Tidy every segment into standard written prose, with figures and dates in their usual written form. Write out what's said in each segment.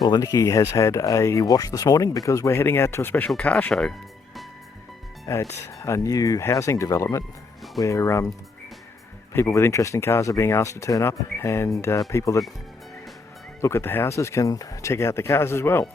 Well, the Nikki has had a wash this morning because we're heading out to a special car show at a new housing development where people with interest in cars are being asked to turn up, and people that look at the houses can check out the cars as well.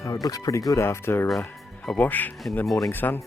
So it looks pretty good after a wash in the morning sun.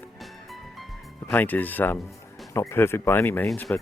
The paint is not perfect by any means, but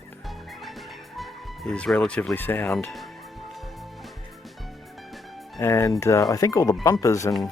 is relatively sound. And I think all the bumpers and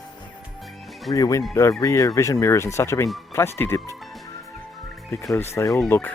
rear vision mirrors and such have been plasti dipped because they all look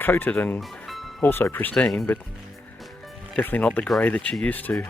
coated and also pristine, but definitely not the grey that you're used to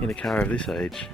in a car of this age.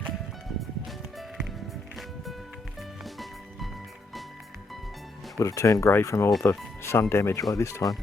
Would have turned grey from all the sun damage by this time.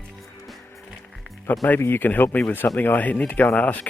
But maybe you can help me with something I need to go and ask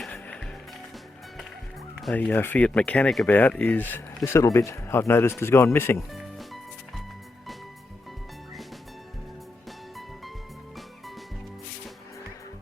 a Fiat mechanic about. Is this little bit I've noticed has gone missing.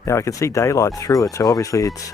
Now I can see daylight through it, so obviously it's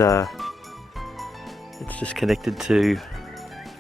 just connected to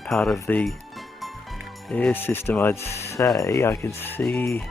part of the air system, I'd say. I can see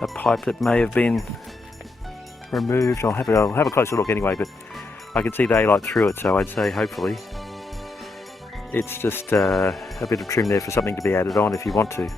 a pipe that may have been removed. I'll have a closer look anyway, but I can see daylight through it, so I'd say hopefully it's just a bit of trim there for something to be added on if you want to.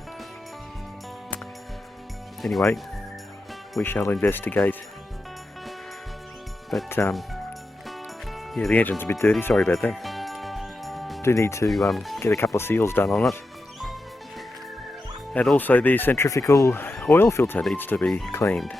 Anyway, we shall investigate. But yeah, the engine's a bit dirty, sorry about that. Do need to get a couple of seals done on it. And also the centrifugal oil filter needs to be cleaned.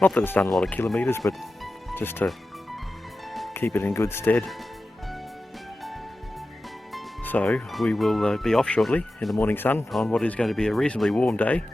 Not that it's done a lot of kilometres, but just to keep it in good stead. So we will be off shortly in the morning sun on what is going to be a reasonably warm day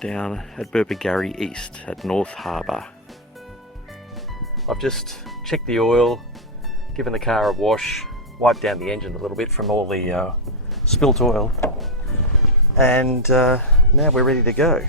down at Burpengary East at North Harbour. I've just checked the oil, given the car a wash, wiped down the engine a little bit from all the spilt oil, and now we're ready to go.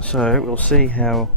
So we'll see how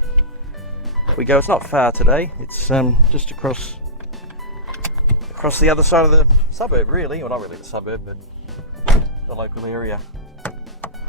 we go. It's not far today. It's just across the other side of the suburb, really. Well, not really the suburb, but the local area.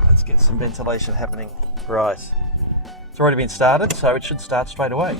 Let's get some ventilation happening. Right. It's already been started, so it should start straight away.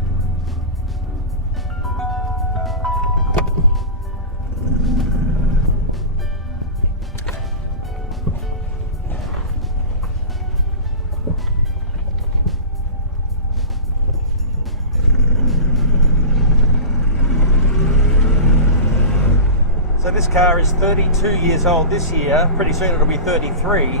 So this car is 32 years old this year, pretty soon it'll be 33,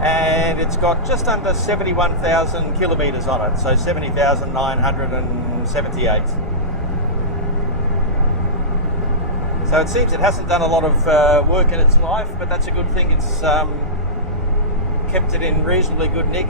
and it's got just under 71,000 kilometres on it, so 70,978. So it seems it hasn't done a lot of work in its life, but that's a good thing. It's kept it in reasonably good nick.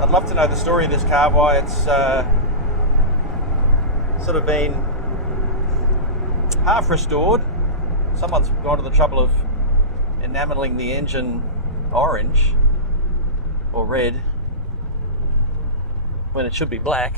I'd love to know the story of this car, why it's sort of been half restored. Someone's gone to the trouble of enamelling the engine orange or red when it should be black,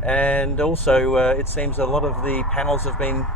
and also it seems a lot of the panels have been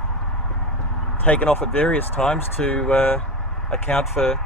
taken off at various times to account for,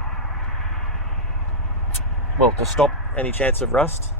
well, to stop any chance of rust.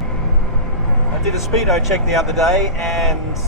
I did a speedo check the other day, and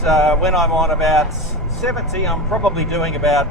when I'm on about 70, I'm probably doing about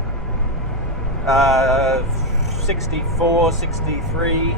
64, 63.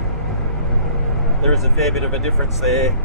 There is a fair bit of a difference there.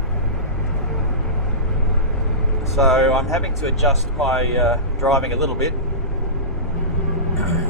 So I'm having to adjust my driving a little bit.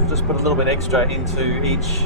Just put a little bit extra into each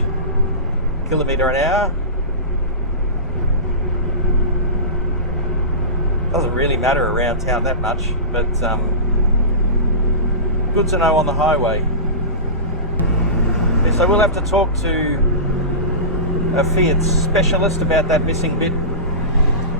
kilometre an hour. Doesn't really matter around town that much, but good to know on the highway. Yeah, so we'll have to talk to a Fiat specialist about that missing bit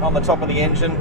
on the top of the engine.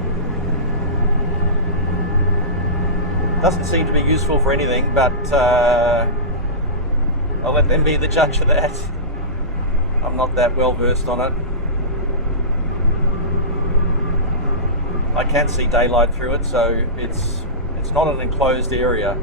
Doesn't seem to be useful for anything, but I'll let them be the judge of that. I'm not that well versed on it. I can see daylight through it, so it's not an enclosed area.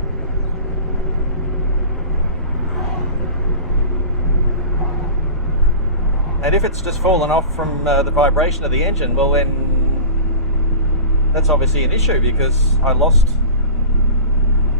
And if it's just fallen off from the vibration of the engine, well then that's obviously an issue, because I lost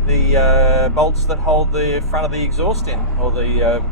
the bolts that hold the front of the exhaust in, or the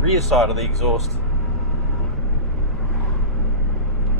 rear side of the exhaust.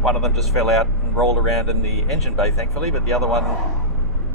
One of them just fell out and rolled around in the engine bay, thankfully, but the other one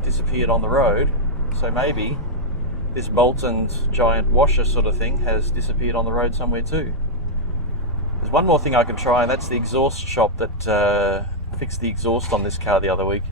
disappeared on the road. So maybe this bolt and giant washer sort of thing has disappeared on the road somewhere too. There's one more thing I can try, and that's the exhaust shop that fixed the exhaust on this car the other week.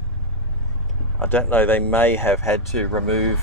I don't know, they may have had to remove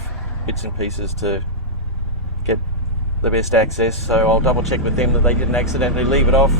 bits and pieces to get the best access, so I'll double check with them that they didn't accidentally leave it off.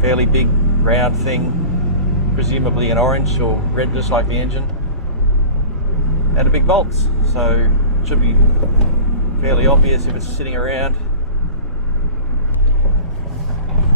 Fairly big round thing, presumably an orange or red, just like the engine, and a big bolts, so it should be fairly obvious if it's sitting around.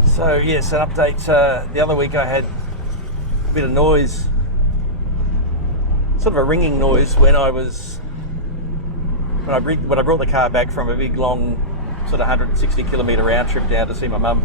So yes, an update. The other week I had a bit of noise, sort of a ringing noise, when I brought the car back from a big long sort of 160 kilometre round trip down to see my mum.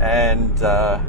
And I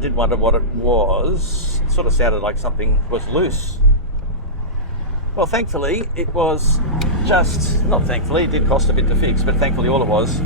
did wonder what it was. It sort of sounded like something was loose. Well, thankfully, it was just, not thankfully, it did cost a bit to fix, but thankfully all it was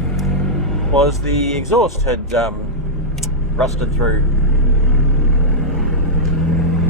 the exhaust had rusted through.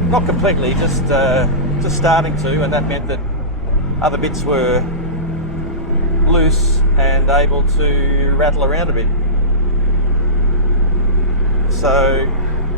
Not completely, just starting to, and that meant that other bits were loose and able to rattle around a bit. So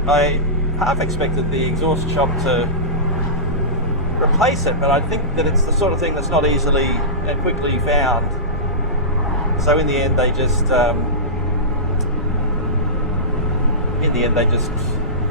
I half expected the exhaust shop to replace it, but I think that it's the sort of thing that's not easily and quickly found. So in the end they just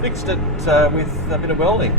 fixed it with a bit of welding.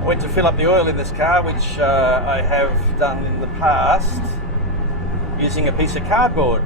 I went to fill up the oil in this car, which I have done in the past using a piece of cardboard.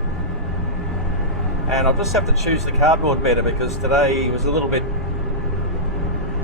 And I'll just have to choose the cardboard better, because today was a little bit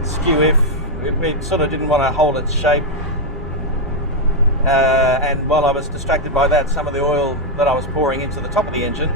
skew-if. It sort of didn't want to hold its shape. And while I was distracted by that, some of the oil that I was pouring into the top of the engine,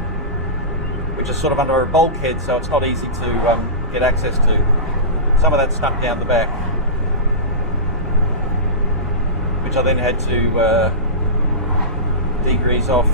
which is sort of under a bulkhead, so it's not easy to get access to, some of that snuck down the back, which I then had to degrease off.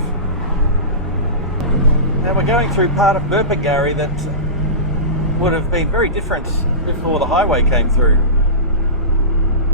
Now we're going through part of Burpengary that would have been very different before the highway came through.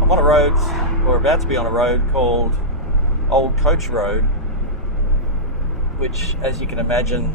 I'm on a road, or about to be on a road, called Old Coach Road, which, as you can imagine,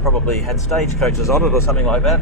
probably had stagecoaches on it or something like that.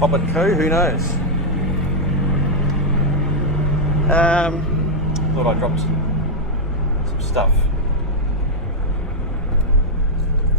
Hop and Co, who knows? Thought I dropped some stuff.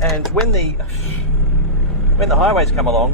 And when the highways come along,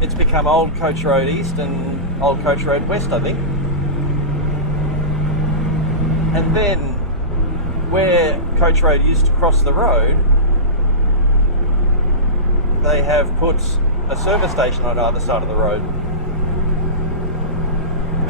it's become Old Coach Road East and Old Coach Road West, I think. And then where Coach Road used to cross the road, they have put a service station on either side of the road.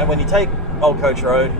And when you take Old Coach Road,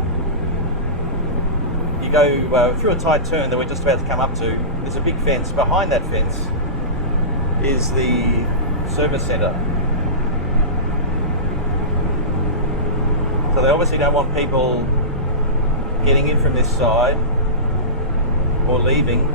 you go through a tight turn that we're just about to come up to. There's a big fence. Behind that fence is the service centre. So they obviously don't want people getting in from this side or leaving.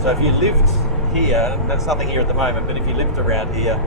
So if you lived here, that's nothing here at the moment, but if you lived around here,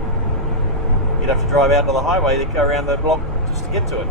you'd have to drive out to the highway to go around the block just to get to it.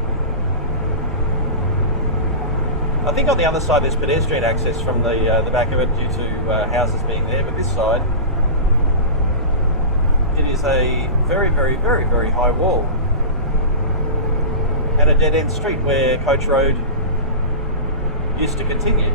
I think on the other side there's pedestrian access from the back of it due to houses being there, but this side, it is a very, very, very, very high wall and a dead-end street where Coach Road used to continue.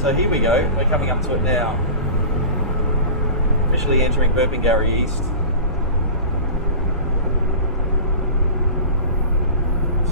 So here we go, we're coming up to it now, officially entering Burpengary East.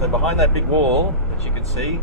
So behind that big wall, as you can see,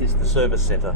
is the service centre.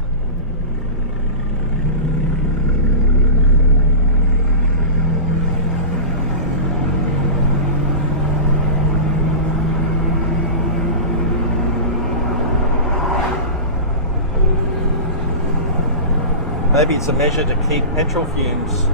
Maybe it's a measure to keep petrol fumes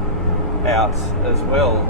out as well,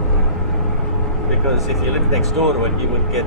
because if you lived next door to it, you would get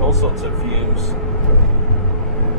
all sorts of fumes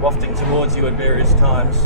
wafting towards you at various times,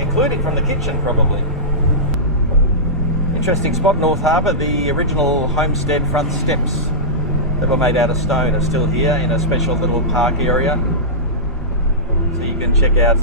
including from the kitchen probably. Interesting spot, North Harbour. The original homestead front steps that were made out of stone are still here in a special little park area, so you can check out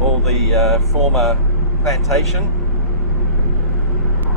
all the former plantation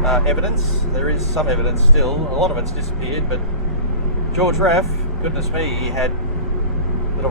evidence. There is some evidence still. A lot of it's disappeared, but George Raff, goodness me, he had little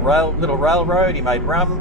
railroad. He made rum.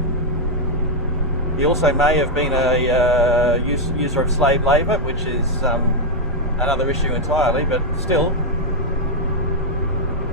He also may have been a user of slave labour, which is another issue entirely. But still,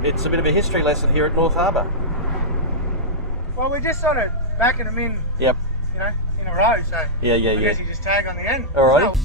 it's a bit of a history lesson here at North Harbour. Well, we're just sort of backing them in. Yep. You know, in a row, so yeah. I guess you just tag on the end. All right.